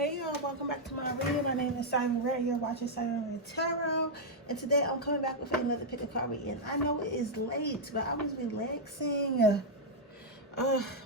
Hey y'all, welcome back to my reading. My name is Simon Red. You're watching Simon Red Tarot. And today I'm coming back with another pick a card reading. I know it is late, but I was relaxing.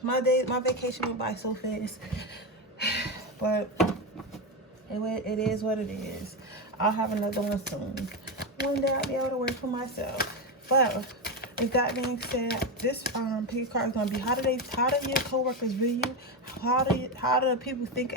My vacation went by so fast. But it is what it is. I'll have another one soon. One day I'll be able to work for myself. But with that being said, this pick a card is gonna be how do your coworkers view you? How do people think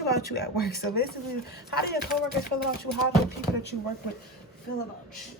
about you at work? So basically, how do your coworkers feel about you? How do the people that you work with feel about you?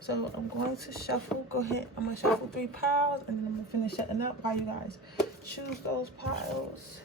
So I'm going to shuffle. Go ahead. I'm gonna shuffle 3 piles, and then I'm gonna finish setting up while you guys choose those piles.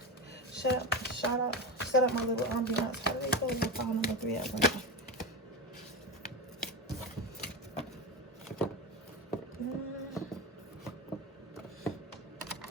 Set up my little ambiance. How do they feel about pile number 3 at right now?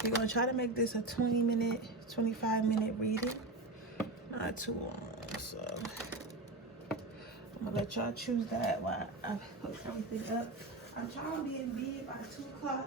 We're going to try to make this a 20-minute, 25-minute reading. Not too long. So I'm going to let y'all choose that while I hook everything up. I'm trying to be in bed by 2 o'clock.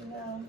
You know.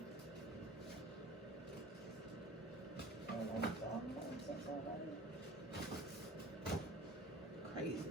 Crazy.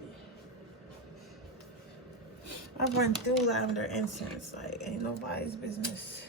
I went through lavender incense like ain't nobody's business.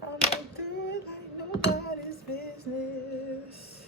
I went through it like nobody's business.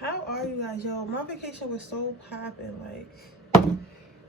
How are you guys, yo? My vacation was so popping, like,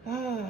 I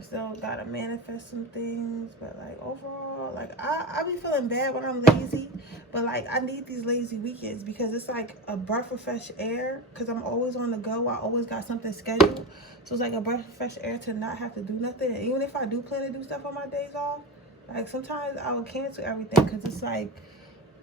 still gotta manifest some things, but like overall, like I be feeling bad when I'm lazy, but like I need these lazy weekends because it's like a breath of fresh air. Because I'm always on the go, I always got something scheduled, so it's like a breath of fresh air to not have to do nothing. And even if I do plan to do stuff on my days off, like sometimes I will cancel everything because it's like,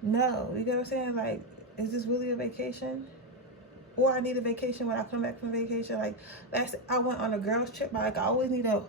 no, you get what I'm saying? Like, is this really a vacation? Or I need a vacation when I come back from vacation. Like I went on a girls trip, but like I always need a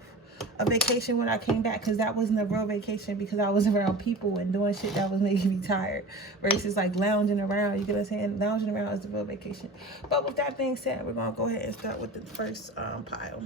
vacation when I came back, because that wasn't a real vacation, because I was around people and doing shit that was making me tired versus like lounging around. You get what I'm saying? Lounging around is the real vacation. But with that being said, we're gonna go ahead and start with the first pile.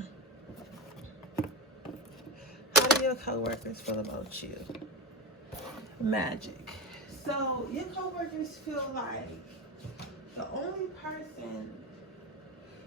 How do your coworkers feel about you? Magic. So your coworkers feel like the only person,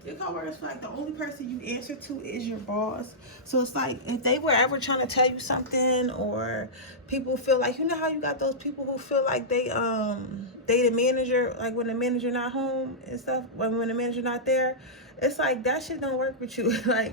your coworkers feel like the only person you answer to is your boss. So it's like if they were ever trying to tell you something, or people feel like, you know how you got those people who feel like they the manager, like when the manager not home and stuff, when the manager not there, it's like that shit don't work with you. Like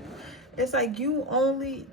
it's like you only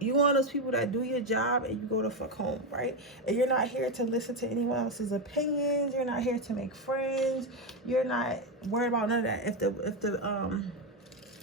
you one of those people that do your job and you go the fuck home, right? And you're not here to listen to anyone else's opinions. You're not here to make friends. You're not worried about none of that.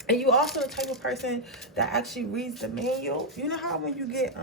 And you also the type of person that actually reads the manual. You know how when you get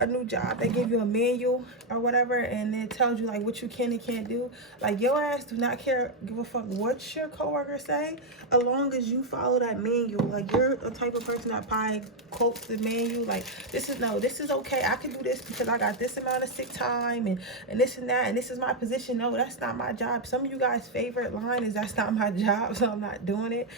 a new job, they give you a manual or whatever, and it tells you like what you can and can't do. Like your ass do not give a fuck what your coworkers say, as long as you follow that manual. Like you're a type of person that probably quotes the manual, like this is okay, I can do this because I got this amount of sick time and this and that, and this is my position. No, that's not my job. Some of you guys' favorite line is that's not my job, so I'm not doing it.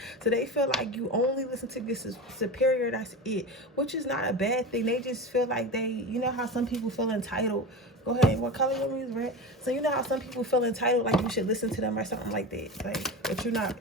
So they feel like you only listen to this superior, that's it, which is not a bad thing. They just feel like you know how some people feel entitled. Go ahead. What color you use? Red. So you know how some people feel entitled, like you should listen to them or something like that. Like, but you're not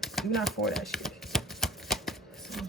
for that shit. So.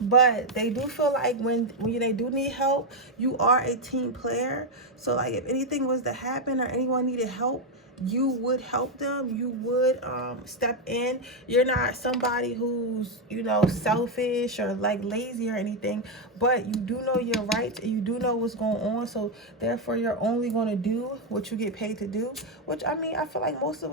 But they do feel like when they do need help, you are a team player. So like if anything was to happen or anyone needed help, you would help them. You would step in. You're not somebody who's, you know, selfish or like lazy or anything, but you do know your rights and you do know what's going on. So therefore you're only going to do what you get paid to do, which I mean, I feel like most of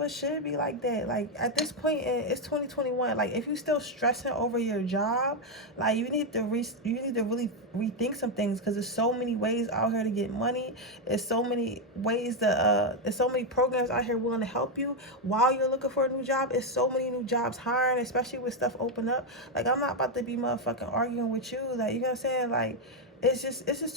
us should be like that. Like at this point, it's 2021. Like if you're still stressing over your job, like you need to really rethink some things, because there's so many ways out here to get money. There's so many ways to there's so many programs out here willing to help you while you're looking for a new job. It's so many new jobs hiring, especially with stuff open up. Like, I'm not about to be motherfucking arguing with you, like, you know what I'm saying? Like, it's just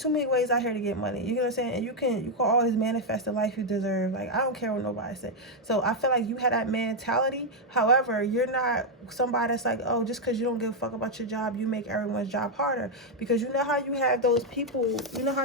too many ways out here to get money. You know what I'm saying? And you can always manifest the life you deserve. Like, I don't care what nobody say. So I feel like you had that mentality. However, you're not somebody that's like, oh, just because you don't give a fuck about your job, you make everyone's job harder. Because you know how you have those people. You know how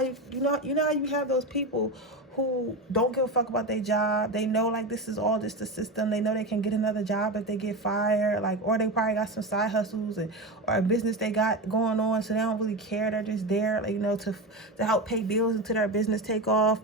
you have those people who don't give a fuck about their job. They know, like, this is all just the system. They know they can get another job if they get fired, like, or they probably got some side hustles or a business they got going on, so they don't really care. They're just there, like, you know, to help pay bills until their business take off,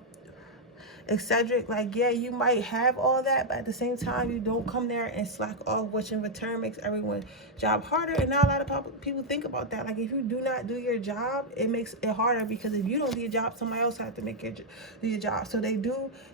etc. Like, yeah, you might have all that, but at the same time, you don't come there and slack off, which in return makes everyone's job harder. And not a lot of people think about that. Like, if you do not do your job, it makes it harder, because if you don't do your job, somebody else has to do your job. So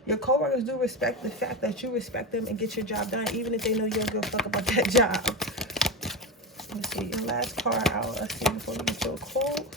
your coworkers do respect the fact that you respect them and get your job done, even if they know you don't give a fuck about that job. Let's see, your last card out. Let's see before we get to a quote.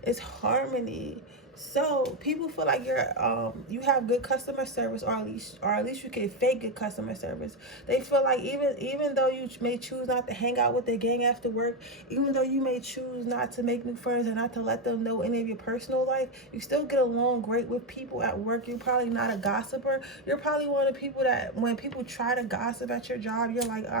It's harmony. So people feel like you have good customer service, or at least you can fake good customer service. They feel like even though you may choose not to hang out with the gang after work, even though you may choose not to make new friends and not to let them know any of your personal life, you still get along great with people at work. You're probably not a gossiper. You're probably one of the people that when people try to gossip at your job, you're like, all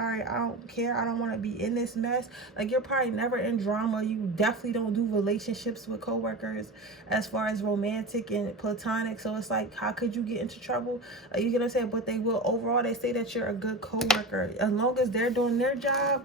right, I don't care. I don't want to be in this mess. Like, you're probably never in drama. You definitely don't do relationships with coworkers as far as romantic and platonic. So it's like, how could you get into trouble? You get what I'm saying? But they will, overall, they say that you're a good coworker as long as they're doing their job,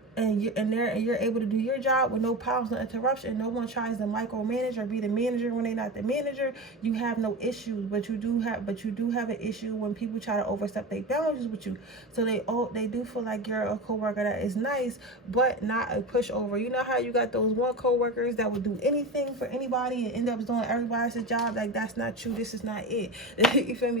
and you're able to do your job with no problems, no interruption. No one tries to micromanage or be the manager when they're not the manager. You have no issues, but you do have an issue when people try to overstep their boundaries with you. So they do feel like you're a coworker that is nice, but not a pushover. You know how you got those one coworkers that would do anything for anybody and end up doing everybody's job? Like, that's not you. This is not it. You feel me?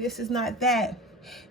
This is not that.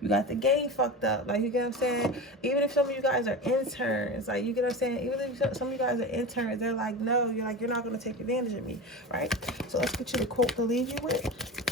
You got the game fucked up. Like, you get what I'm saying? Even if some of you guys are interns, like, you get what I'm saying? Even if some of you guys are interns, they're like, no, you're like, you're not going to take advantage of me, right? So let's get you the quote to leave you with.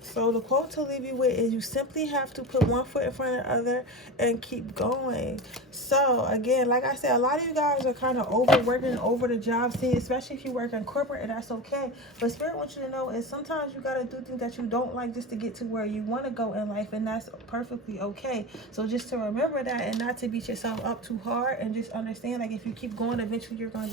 So the quote to leave you with is, you simply have to put one foot in front of the other and keep going. So again, like I said, a lot of you guys are kind of overworking over the job scene, especially if you work in corporate, and that's okay. But Spirit wants you to know is sometimes you got to do things that you don't like just to get to where you want to go in life, and that's perfectly okay. So just to remember that, and not to beat yourself up too hard, and just understand, like, if you keep going, eventually you're going to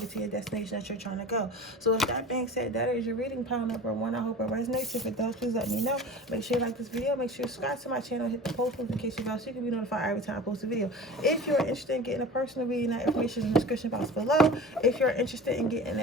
get to your destination that you're trying to go. So with that being said, that is your reading pile number 1. I hope it resonates. If it does, please let me know. Make sure you like this video. Make sure you subscribe to my channel. Hit the post notification bell so you can be notified every time I post a video. If you're interested in getting a personal reading, that information is in the description box below. If you're interested in getting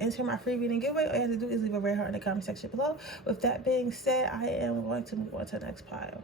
enter my free reading giveaway, all you have to do is leave a red heart in the comment section below. With that being said, I am going to move on to the next pile.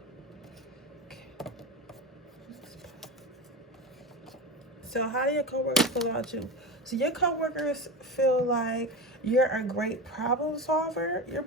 Okay. So how do your coworkers feel about you? So your coworkers feel like you're a great problem solver. Your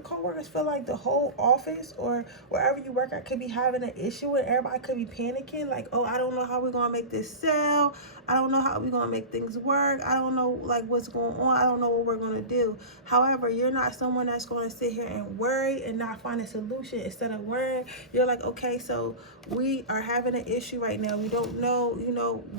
coworkers feel like the whole office or wherever you work at could be having an issue, and everybody could be panicking. Like, oh, I don't know how we're gonna make this sell. I don't know how we're gonna make things work. I don't know, like, what's going on. I don't know what we're gonna do. However, you're not someone that's gonna sit here and worry and not find a solution. Instead of worrying, you're like, okay, so we are having an issue right now. We don't know,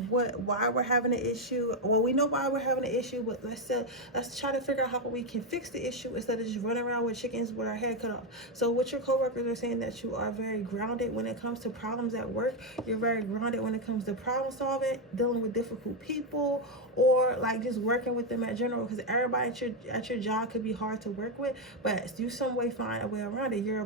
why we're having an issue. Well, we know why we're having an issue, but let's try to figure out how we can fix the issue instead of just running around with chickens with our head cut off. So what your coworkers are saying, that you are very grounded when it comes to problems at work. You're very grounded when it comes to problem solving, dealing with difficult people, or like just working with them in general, because everybody at your job could be hard to work with, but you some way find a way around it. You're a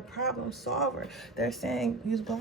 problem solver. They're saying, use black,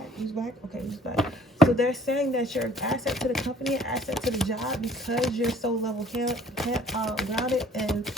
okay, use black. So they're saying that you're an asset to the company, an asset to the job, because you're so level grounded and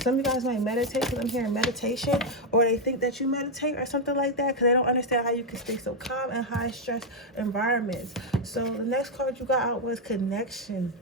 Some of you guys might meditate because I'm hearing meditation, or they think that you meditate or something like that because they don't understand how you can stay so calm in high stress environments. So the next card you got out was connection.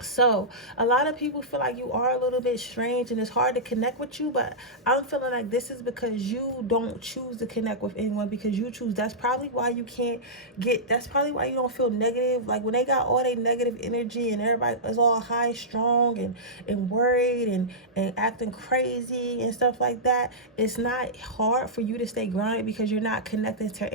So a lot of people feel like you are a little bit strange and it's hard to connect with you, but I'm feeling like this is because you don't choose to connect with anyone because you choose. That's probably why you can't get, that's probably why you don't feel negative. Like when they got all their negative energy and everybody is all high strong and worried and acting crazy and stuff like that, it's not hard for you to stay grounded because you're not connected to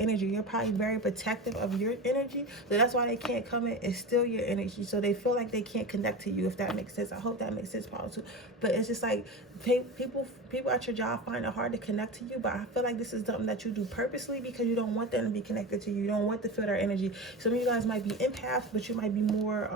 energy. You're probably very protective of your energy, so that's why they can't come in and steal your energy. So they feel like they can't connect to you, if that makes sense. I hope that makes sense, Paul, too. But it's just like people at your job find it hard to connect to you, but I feel like this is something that you do purposely because you don't want them to be connected to you. You don't want to feel their energy. Some of you guys might be empaths, but you might be more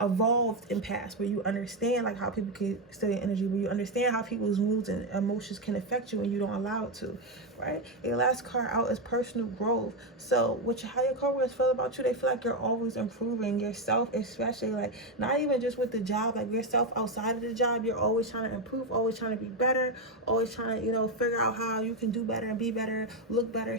evolved empaths, where you understand like how people can steal your energy, where you understand how people's moods and emotions can affect you and you don't allow it to, right? Your last card out is personal growth. So how your coworkers feel about you, they feel like you're always improving yourself, especially like not even just with the job, like yourself outside of the job. You're always trying to improve, always trying to be better, always trying to, you know, figure out how you can do better and be better, look better,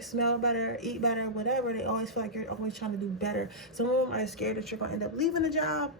smell better, eat better, whatever. They always feel like you're always trying to do better. Some of them are scared that you're going to end up leaving the job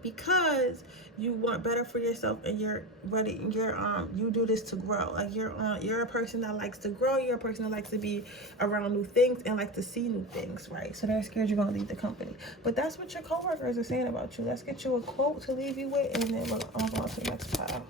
because you want better for yourself and you're ready. You do this to grow. Like you're a person that likes to grow. You're a person that likes to be around new things and like to see new things, right? So they're scared you're gonna leave the company. But that's what your coworkers are saying about you. Let's get you a quote to leave you with, and then we'll go on to the next pile.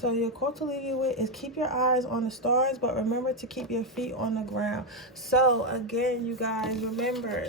So your quote to leave you with is keep your eyes on the stars, but remember to keep your feet on the ground. So again, you guys, remember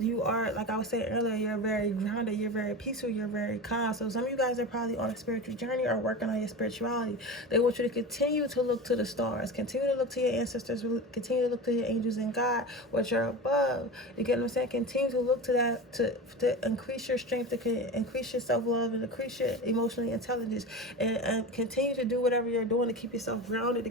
you are, like I was saying earlier, you're very grounded, you're very peaceful, you're very calm. So some of you guys are probably on a spiritual journey or working on your spirituality. They want you to continue to look to the stars, continue to look to your ancestors, continue to look to your angels and God, which are above. You get what I'm saying? Continue to look to that to increase your strength, to increase your self-love, and increase your emotional intelligence. And continue to do whatever you're doing to keep yourself grounded, to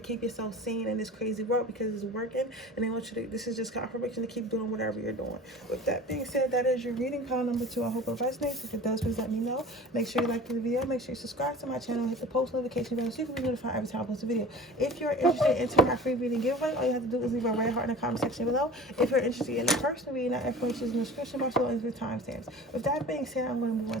keep yourself seen in this crazy world, because it's working. And they want you to, this is just confirmation to keep doing whatever you're doing. With that being said, that is your reading, pile number 2. I hope it resonates. If it does, please let me know. Make sure you like the video. Make sure you subscribe to my channel. Hit the post notification bell so you can be notified every time I post a video. If you're interested in entering my free reading giveaway, all you have to do is leave a red heart in the comment section below. If you're interested in the personal reading, that information is in the description box below and with timestamps. With that being said, I'm going to move on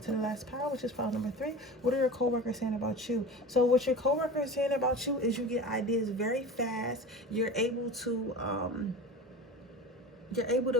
to the last pile, which is pile number 3. What are your coworkers saying about you? So what your coworkers are saying about you is you get ideas very fast. You're able to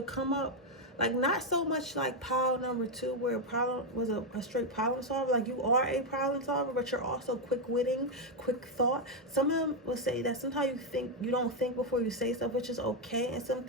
come up, like not so much like pile number 2 where problem was a straight problem solver. Like you are a problem solver, but you're also quick-witting, quick thought. Some of them will say that sometimes you don't think before you say stuff, which is okay in some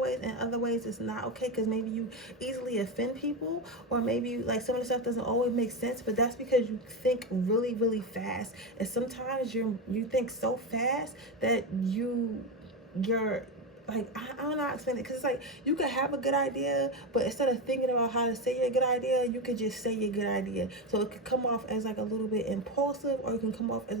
ways, and other ways it's not okay because maybe you easily offend people, or maybe like some of the stuff doesn't always make sense, but that's because you think really, really fast. And sometimes you think so fast that you're like, I don't know how to explain it, because it's like you could have a good idea, but instead of thinking about how to say your good idea, you could just say your good idea. So it could come off as like a little bit impulsive, or it can come off as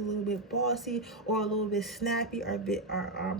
a little bit bossy, or a little bit snappy, or a bit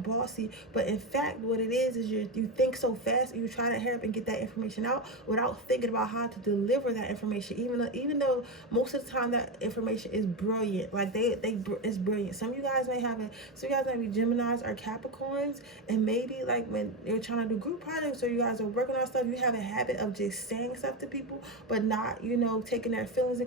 bossy. But in fact, what it is you think so fast, and you try to hurry up and get that information out without thinking about how to deliver that information. Even though most of the time that information is brilliant, like it's brilliant. Some of you guys might be Geminis or Capricorns, and maybe like when you're trying to do group projects or you guys are working on stuff, you have a habit of just saying stuff to people, but not, taking their feelings in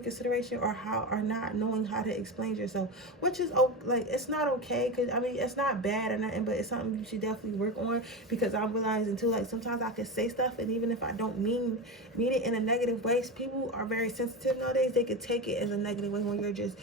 consideration, or not knowing how to explain yourself, which is like, it's not okay, because I mean it's not bad or nothing, but it's something you should definitely work on. Because I'm realizing too, like sometimes I can say stuff, and even if I don't mean it in a negative way, people are very sensitive nowadays. They could take it as a negative way when you're just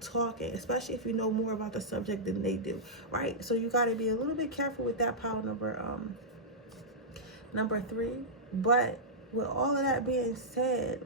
talking, especially if you know more about the subject than they do, right? So you got to be a little bit careful with that power number 3. But with all of that being said,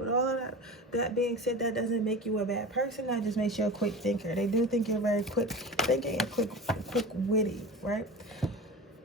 that doesn't make you a bad person. That just makes you a quick thinker. They do think you're very quick thinking and quick witty, right?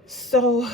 So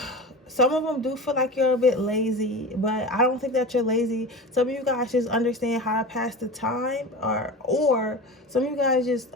some of them do feel like you're a bit lazy, but I don't think that you're lazy. Some of you guys just understand how to pass the time, or Some of you guys just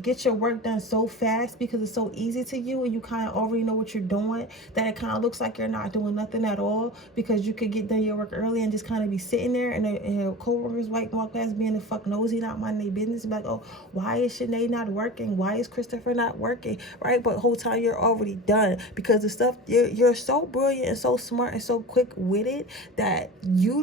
get your work done so fast because it's so easy to you, and you kind of already know what you're doing, that it kind of looks like you're not doing nothing at all, because you could get done your work early and just kind of be sitting there, and your co-workers walk past being the fuck nosy, not minding their business, be like, oh, why is Shanae not working? Why is Christopher not working? Right? But the whole time you're already done, because the stuff, you're so brilliant and so smart and so quick-witted that you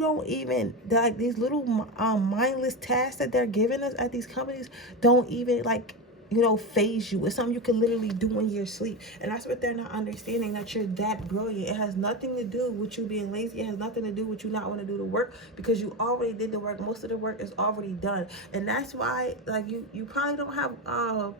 don't even, like, these little mindless tasks that they're giving us at these companies don't even, like, you know, phase you. It's something you can literally do in your sleep. And that's what they're not understanding, that you're that brilliant. It has nothing to do with you being lazy. It has nothing to do with you not want to do the work, because you already did the work. Most of the work is already done. And that's why, like, you probably don't have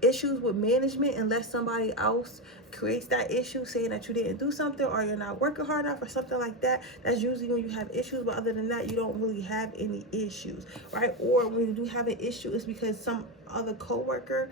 issues with management unless somebody else creates that issue, saying that you didn't do something, or you're not working hard enough, or something like that. That's usually when you have issues. But other than that, you don't really have any issues, right? Or when you do have an issue, it's because some other coworker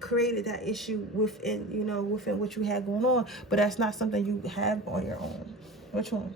created that issue within, you know, within what you had going on. But that's not something you have on your own. Which one?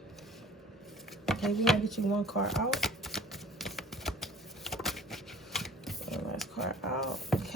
Okay, we're gonna get you one card out. And last card out.